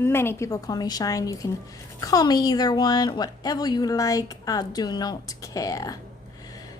Many people call me Shine. You can call me either one, whatever you like. I do not care.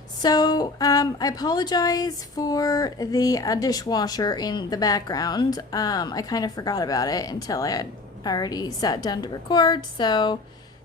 So, I apologize for the dishwasher in the background. I kind of forgot about it until I had already sat down to record. So,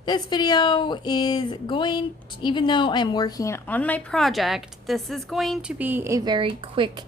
this video is going to, even though I'm working on my project, this is going to be a very quick,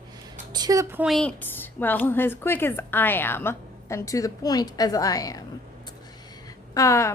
to the point, well, as quick as I am, and to the point as I am.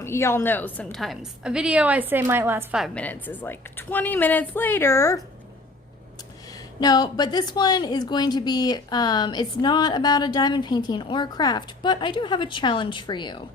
Y'all know sometimes a video I say might last 5 minutes is like 20 minutes later. No, but this one is going to be, it's not about a diamond painting or a craft, but I do have a challenge for you.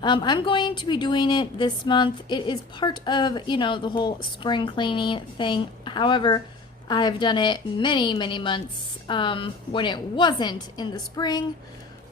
I'm going to be doing it this month. It is part of, you know, the whole spring cleaning thing. However, I've done it many, many months when it wasn't in the spring.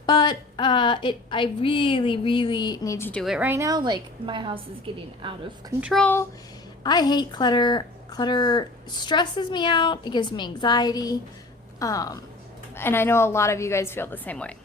But I really, really need to do it right now. Like, my house is getting out of control. I hate clutter. Clutter stresses me out. It gives me anxiety. And I know a lot of you guys feel the same way.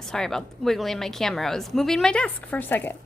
Sorry about wiggling my camera. I was moving my desk for a second.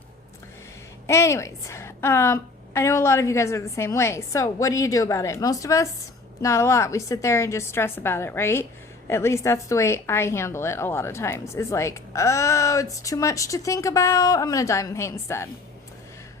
Anyways, I know a lot of you guys are the same way. So what do you do about it? Most of us, not a lot. We sit there and just stress about it, right? At least that's the way I handle it a lot of times. Is like, oh, it's too much to think about. I'm going to diamond paint instead.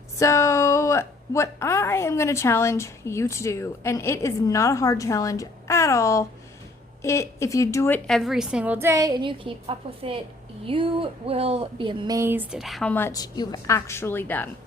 So what I am going to challenge you to do, and it is not a hard challenge at all, if you do it every single day and you keep up with it, you will be amazed at how much you've actually done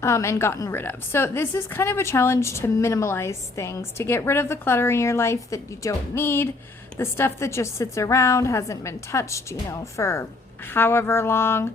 and gotten rid of. So this is kind of a challenge to minimalize things, to get rid of the clutter in your life that you don't need, the stuff that just sits around, hasn't been touched, you know, for however long.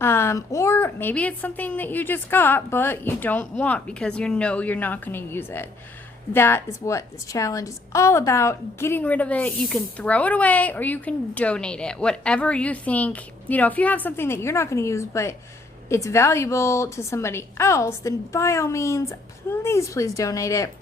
Or maybe it's something that you just got but you don't want because you know you're not going to use it. That is what this challenge is all about, getting rid of it. You can throw it away or you can donate it. Whatever you think, you know, if you have something that you're not going to use but it's valuable to somebody else, then by all means, please, please donate it.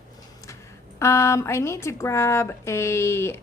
I need to grab a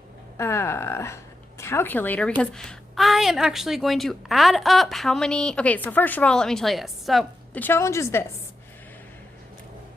calculator because I am actually going to add up how many. Okay, so first of all, let me tell you this. So the challenge is this.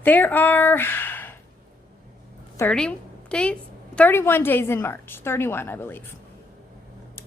There are 31 days in March. 31, I believe.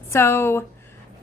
So,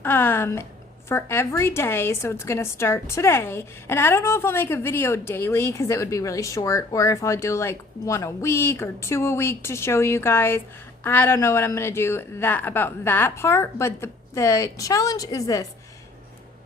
for every day, so it's going to start today, and I don't know if I'll make a video daily because it would be really short, or if I'll do like one a week or two a week to show you guys. I don't know what I'm going to do about that part, but the challenge is this.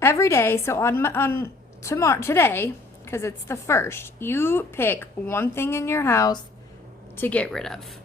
Every day, so on today, because it's the 1st, you pick one thing in your house to get rid of.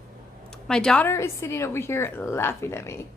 My daughter is sitting over here laughing at me.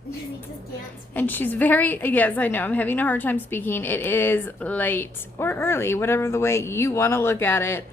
And she's very, yes, I know, I'm having a hard time speaking. It is late or early, whatever the way you want to look at it.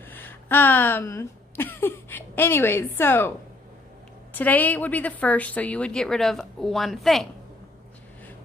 Anyways, so today would be the 1st, so you would get rid of one thing.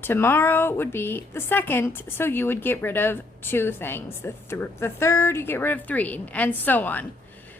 Tomorrow would be the 2nd, so you would get rid of 2 things. The 3rd, you get rid of 3, and so on.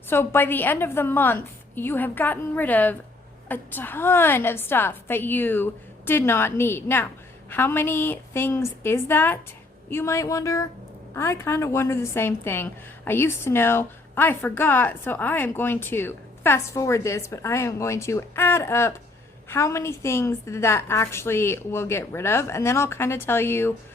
So by the end of the month, you have gotten rid of a ton of stuff that you did not need. Now, how many things is that, you might wonder? I kind of wonder the same thing. I used to know, I forgot, so I am going to fast forward this, but I am going to add up how many things that actually will get rid of, and then I'll kind of tell you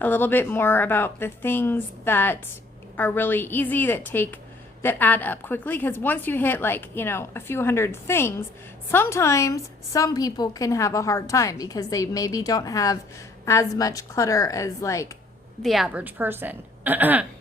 a little bit more about the things that are really easy, that add up quickly, because once you hit, like, you know, a few hundred things, sometimes some people can have a hard time because they maybe don't have as much clutter as like the average person.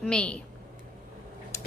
Me.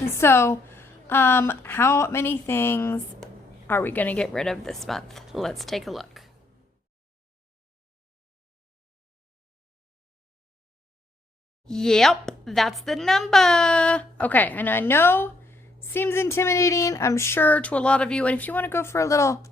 So how many things are we going to get rid of this month? Let's take a look. Yep, that's the number. Okay, and I know seems intimidating, I'm sure, to a lot of you. And if you want to go for a little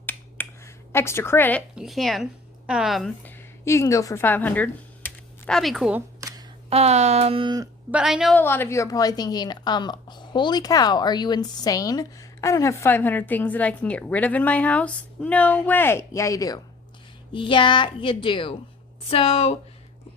extra credit, you can. You can go for 500. That'd be cool. But I know a lot of you are probably thinking, holy cow, are you insane? I don't have 500 things that I can get rid of in my house. No way. Yeah, you do. Yeah, you do. So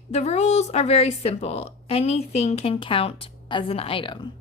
the rules are very simple. Anything can count as an item.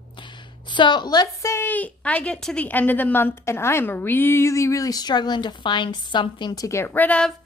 So let's say I get to the end of the month and I am really, really struggling to find something to get rid of.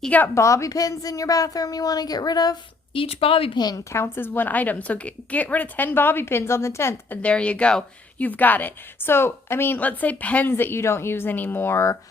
You got bobby pins in your bathroom you want to get rid of? Each bobby pin counts as one item. So get rid of 10 bobby pins on the 10th, and there you go. You've got it. So, I mean, let's say pens that you don't use anymore,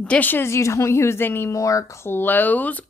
dishes you don't use anymore, clothes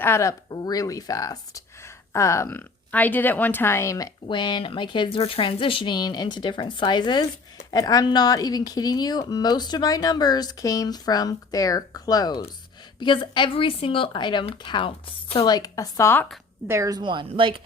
add up really fast. I did it one time when my kids were transitioning into different sizes, and I'm not even kidding you, most of my numbers came from their clothes. Because every single item counts. So, like, a sock, there's one. Like,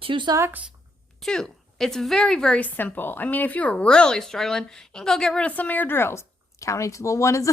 2 socks, 2. It's very, very simple. I mean, if you were really struggling, you can go get rid of some of your drills. Count each little one as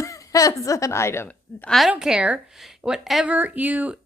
an item. I don't care. Whatever you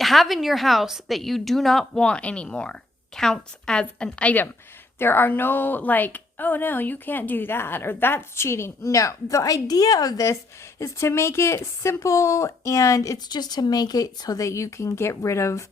have in your house that you do not want anymore counts as an item. There are no, like, oh no, you can't do that, or that's cheating. No, the idea of this is to make it simple, and it's just to make it so that you can get rid of,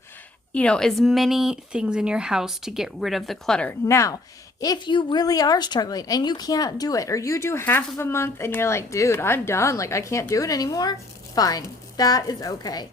you know, as many things in your house to get rid of the clutter. Now, if you really are struggling and you can't do it, or you do half of a month and you're like, dude, I'm done, like I can't do it anymore, fine, that is okay.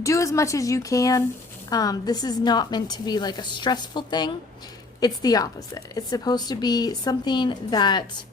Do as much as you can. This is not meant to be like a stressful thing. It's the opposite. It's supposed to be something that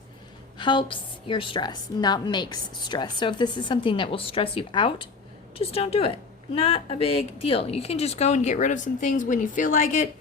helps your stress, not makes stress. So if this is something that will stress you out, just don't do it. Not a big deal. You can just go and get rid of some things when you feel like it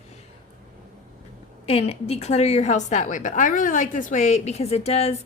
and declutter your house that way. But I really like this way because it does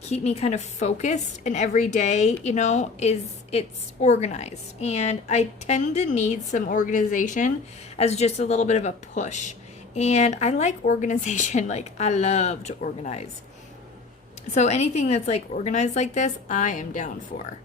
keep me kind of focused, and every day, you know, it's organized. And I tend to need some organization as just a little bit of a push. And I like organization. Like, I love to organize. So anything that's like organized like this, I am down for.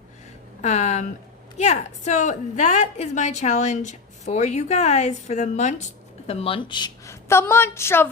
Yeah, so that is my challenge for you guys for the month of March. I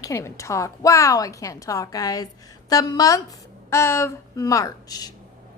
can't even talk. Wow, I can't talk, guys. The month of March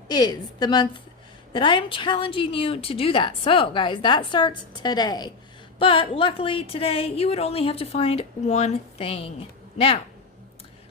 is the month that I am challenging you to do that. So, guys, that starts today. But luckily today, you would only have to find one thing. Now,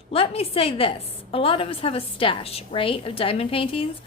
let me say this. A lot of us have a stash, right, of diamond paintings.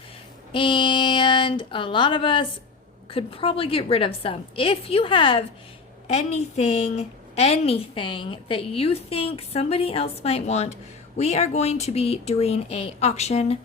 And a lot of us could probably get rid of some. If you have anything that you think somebody else might want, we are going to be doing a auction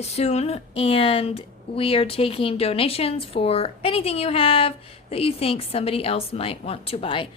soon. And we are taking donations for anything you have that you think somebody else might want to buy.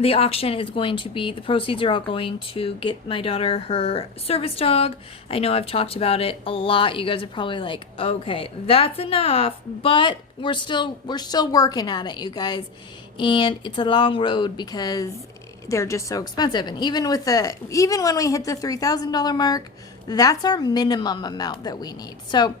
The auction is going to be, the proceeds are all going to get my daughter her service dog. I know I've talked about it a lot. You guys are probably like, okay, that's enough, but we're still working at it, you guys. And it's a long road because they're just so expensive. And even when we hit the $3,000 mark, that's our minimum amount that we need. So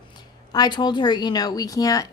I told her, you know, we can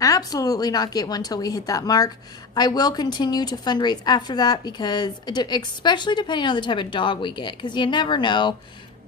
absolutely not get one till we hit that mark. I will continue to fundraise after that because, especially depending on the type of dog we get, because you never know.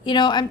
You know, I'm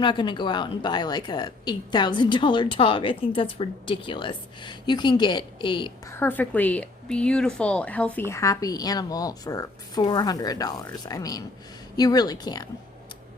not going to go out and buy like a $8,000 dog. I think that's ridiculous. You can get a perfectly beautiful, healthy, happy animal for $400. I mean, you really can.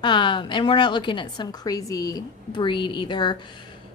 And we're not looking at some crazy breed either.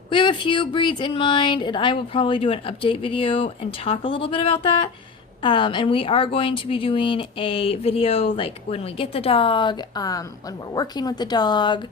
We have a few breeds in mind, and I will probably do an update video and talk a little bit about that. And we are going to be doing a video like when we get the dog, when we're working with the dog,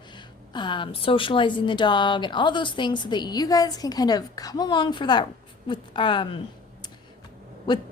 socializing the dog, and all those things, so that you guys can kind of come along for that oh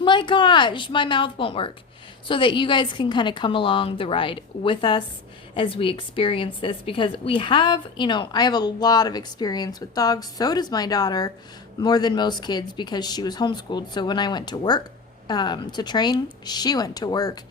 my gosh, my mouth won't work. So that you guys can kind of come along the ride with us as we experience this, because we have, you know, I have a lot of experience with dogs. So does my daughter, more than most kids, because she was homeschooled. So when I went to work to train, she went to work,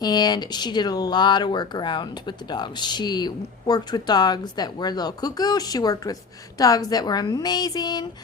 and she did a lot of work around with the dogs. She worked with dogs that were a little cuckoo. She worked with dogs that were amazing,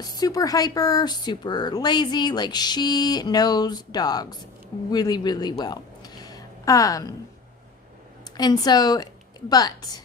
super hyper, super lazy. Like, she knows dogs really, really well. And so, but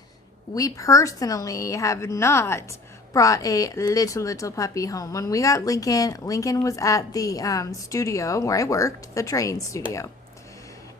we personally have not brought a little puppy home. When we got Lincoln was at the studio where I worked, the training studio.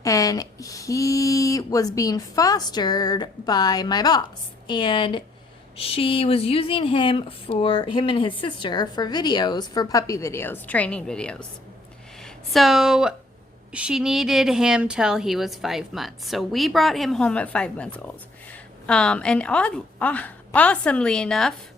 And he was being fostered by my boss. And she was using him and his sister for videos, for puppy videos, training videos. So she needed him till he was 5 months. So we brought him home at 5 months old. And awesomely enough,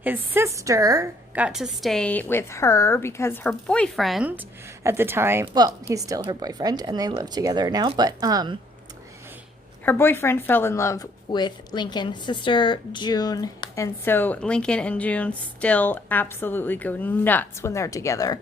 his sister got to stay with her because her boyfriend at the time, well, he's still her boyfriend and they live together now, but her boyfriend fell in love with Lincoln's sister, June, and so Lincoln and June still absolutely go nuts when they're together.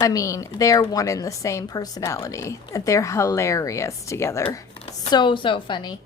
I mean, they're one and the same personality. They're hilarious together. So funny.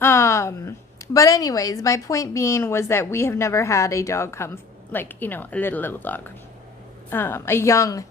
But anyways, my point being was that we have never had a dog come, like, you know, a little dog. A young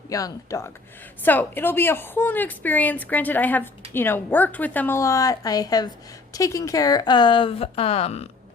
dog. So it'll be a whole new experience. Granted, I have, you know, worked with them a lot. I have taken care of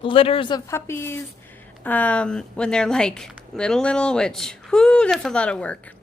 litters of puppies when they're like little, which, whoo, that's a lot of work.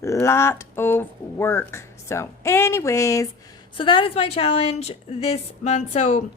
Lot of work. So anyways, so that is my challenge this month. So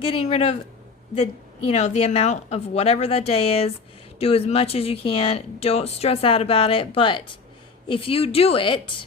getting rid of the, you know, the amount of whatever that day is. Do as much as you can. Don't stress out about it. But if you do it,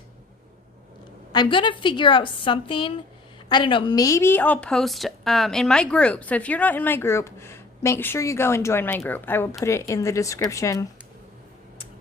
I'm going to figure out something. I don't know. Maybe I'll post in my group. So if you're not in my group, make sure you go and join my group. I will put it in the description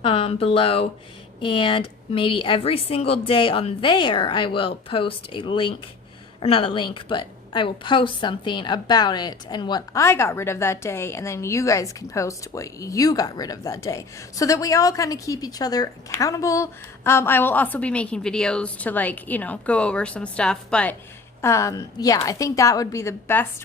below. And maybe every single day on there, I will post a link. Or not a link, but I will post something about it and what I got rid of that day, and then you guys can post what you got rid of that day, so that we all kind of keep each other accountable. I will also be making videos to, like, you know, go over some stuff, but yeah, I think that would be the best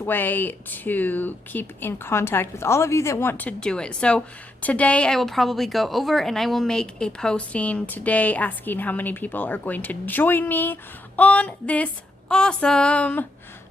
way to keep in contact with all of you that want to do it. So today I will probably go over and I will make a posting today asking how many people are going to join me on this awesome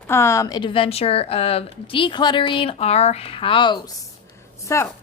adventure of decluttering our house. So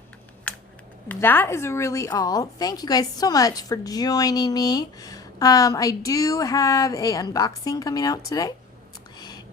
that is really all. Thank you guys so much for joining me. I do have a unboxing coming out today,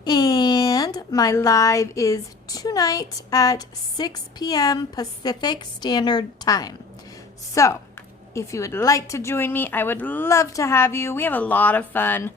and my live is tonight at 6 p.m. Pacific Standard Time. So if you would like to join me, I would love to have you. We have a lot of fun.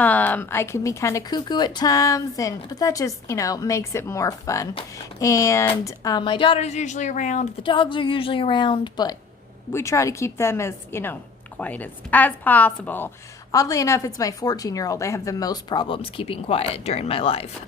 I can be kind of cuckoo at times, but that just, you know, makes it more fun. And my daughter's usually around, the dogs are usually around, but we try to keep them as, you know, quiet as possible. Oddly enough, it's my 14-year-old I have the most problems keeping quiet during my life,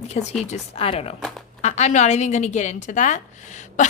because he just, I don't know. I'm not even going to get into that, but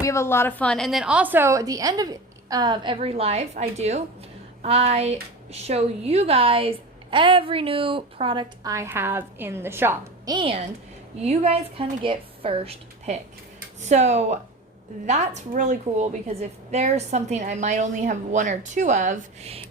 we have a lot of fun. And then also at the end of every live I show you guys every new product I have in the shop, and you guys kind of get first pick. So that's really cool, because if there's something I might only have one or two of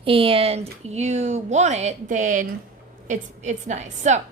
and you want it, then it's nice. So,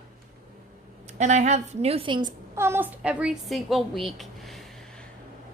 and I have new things almost every single week.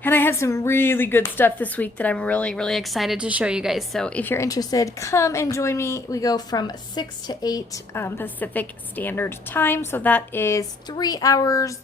And I have some really good stuff this week that I'm really excited to show you guys. So if you're interested, come and join me. We go from 6 to 8 Pacific Standard Time. So that is 3 hours.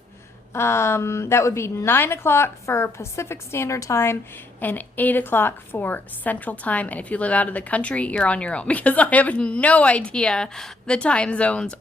That would be 9 o'clock for Pacific Standard Time and 8 o'clock for Central Time. And if you live out of the country, you're on your own, because I have no idea the time zones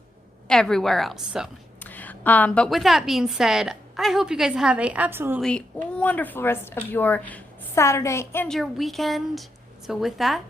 everywhere else. So, but with that being said, I hope you guys have a absolutely wonderful rest of your Saturday and your weekend. So with that,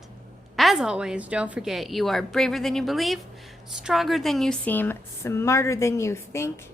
as always, don't forget, you are braver than you believe, stronger than you seem, smarter than you think,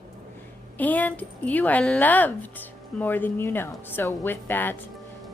and you are loved more than you know. So with that,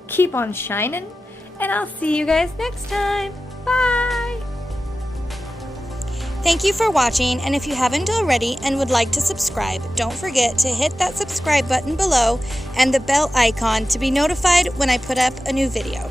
keep on shining, and I'll see you guys next time. Bye! Thank you for watching, and if you haven't already and would like to subscribe, don't forget to hit that subscribe button below and the bell icon to be notified when I put up a new video.